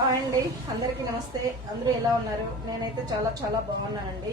Hi అండి, అందరికీ నమస్తే. అందరూ ఎలా ఉన్నారు? నేనైతే చాలా చాలా బాగున్నానండి.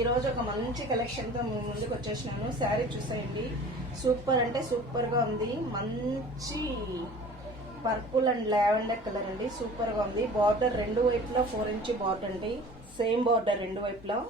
ఈరోజు ఒక మంచి కలెక్షన్తో ముందుకు వచ్చేసినాను. శారీ చూసేయండి, సూపర్ అంటే సూపర్గా ఉంది. మంచి పర్పుల్ అండ్ లావెండర్ కలర్ అండి, సూపర్గా ఉంది. బార్డర్ రెండు వైపులా 4 ఇంచ్ బార్డర్ అండి, సేమ్ బార్డర్ రెండు వైపులా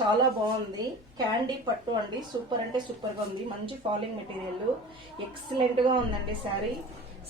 చాలా బాగుంది. క్యాండీ పట్టు అండి, సూపర్ అంటే సూపర్గా ఉంది. మంచి ఫాలింగ్ మెటీరియల్, ఎక్సలెంట్గా ఉందండి.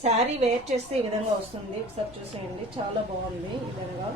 శారీ వేర్ చేస్తే ఈ విధంగా వస్తుంది. ఒకసారి చూసేయండి, చాలా బాగుంది. ఈ విధంగా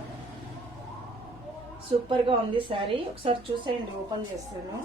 సూపర్ గా ఉంది శారీ. ఒకసారి చూసేయండి, ఓపెన్ చేస్తాను.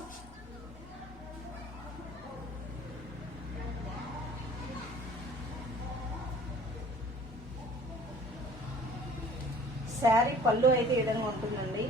శారీ పళ్ళు అయితే ఈ విధంగా ఉంటుందండి.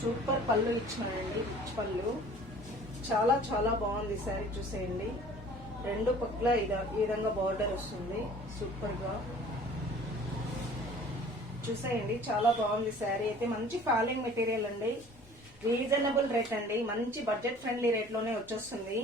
సూపర్ పళ్ళు ఇచ్చినానండి, రిచ్ పళ్ళు. చాలా చాలా బాగుంది శారీ. చూసేయండి, రెండు పక్కల ఈ విధంగా బార్డర్ వస్తుంది. సూపర్ గా చూసేయండి, చాలా బాగుంది శారీ అయితే. మంచి ఫాలింగ్ మెటీరియల్ అండి, రీజనబుల్ రేట్ అండి, మంచి బడ్జెట్ ఫ్రెండ్లీ రేట్ లోనే వచ్చేస్తుంది.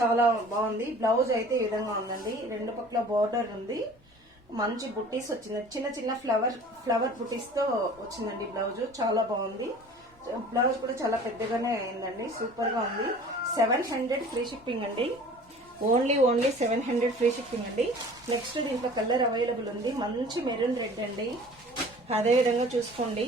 చాలా బాగుంది. బ్లౌజ్ అయితే ఈ విధంగా ఉందండి, రెండు పక్కల బార్డర్ ఉంది. మంచి బుట్టీస్ వచ్చింది, చిన్న చిన్న ఫ్లవర్ బుట్టీస్ తో వచ్చిందండి బ్లౌజ్. చాలా బాగుంది. బ్లౌజ్ కూడా చాలా పెద్దగానే అయిందండి, సూపర్ గా ఉంది. 700 ఫ్రీ షిప్పింగ్ అండి. ఓన్లీ 700 ఫ్రీ షిప్పింగ్ అండి. నెక్స్ట్ దీంట్లో కలర్ అవైలబుల్ ఉంది. మంచి మెరూన్ రెడ్ అండి, అదే విధంగా చూసుకోండి.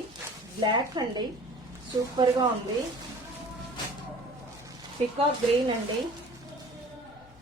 బ్లాక్ అండి, సూపర్ గా ఉంది. పికాక్ గ్రీన్ అండి,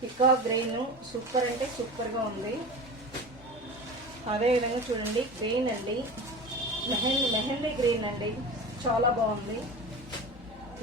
పికాక్ గ్రీన్ సూపర్ అంటే సూపర్ గా ఉంది. అదే విధంగా చూడండి, గ్రీన్ అండి, మెహందీ గ్రీన్ అండి, చాలా బాగుంది.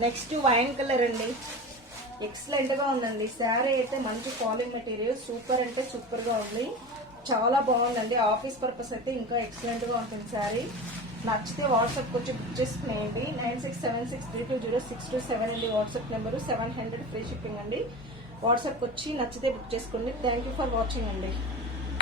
నెక్స్ట్ వైన్ కలర్ అండి, ఎక్సలెంట్ గా ఉందండి. శారీ అయితే మంచి ఫాలింగ్ మెటీరియల్, సూపర్ అంటే సూపర్ గా ఉంది. చాలా బాగుందండి. ఆఫీస్ పర్పస్ అయితే ఇంకా ఎక్సలెంట్ గా ఉంటుంది శారీ. నచ్చితే వాట్సాప్ వచ్చి బుక్ చేసుకునేయండి. 9676320627 అండి వాట్సాప్ నెంబరు. 700 ఫ్రీ షిప్పింగ్ అండి. వాట్సాప్ వచ్చి నచ్చితే బుక్ చేసుకోండి. థ్యాంక్ ఫర్ వాచింగ్ అండి.